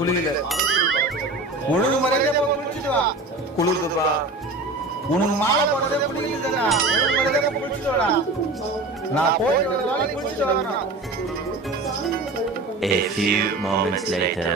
குளியல ஒழுங்கு மரியாதை குளிச்சுட்டு வா. குளிருதுப்பா. உனக்கு மாலை போடுறதே குளிக்குதுண்ணா. ஒழுங்கு மரியாதை குளிச்சுட்டு வாடா. நான் போயிட்டு ஒரு நாளைக்கு குளிச்சுட்டு வரேன். A few moments later.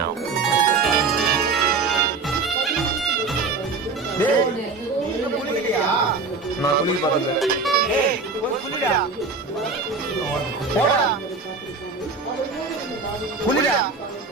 டேய், நீ குளிக்கலையா? நான் குளிக்க போறேன். டேய், போய் குளிடா. போடா. குளிடா.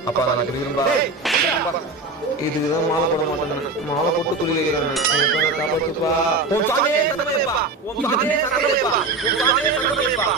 அப்பா நான் குளிக்கிறேன்பா. இதுதான் மாலை போட மாட்டேன். மாலை போட்டு துணி வைக்கிறேன். காப்பாத்துப்பா. உன் சாமியே சரணமையப்பா. உன் சாமியே சரணமையப்பா. உன் சாமியே சரணமையப்பா.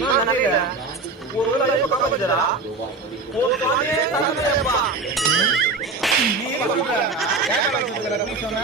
நான் நினைக்கிறேன் ஒரு லைஃப் காப்பாத்துடா. உன் சாமியே சரணமையப்பா. நீ சொல்றா. கேட்கல சொல்றா. நீ சொன்ன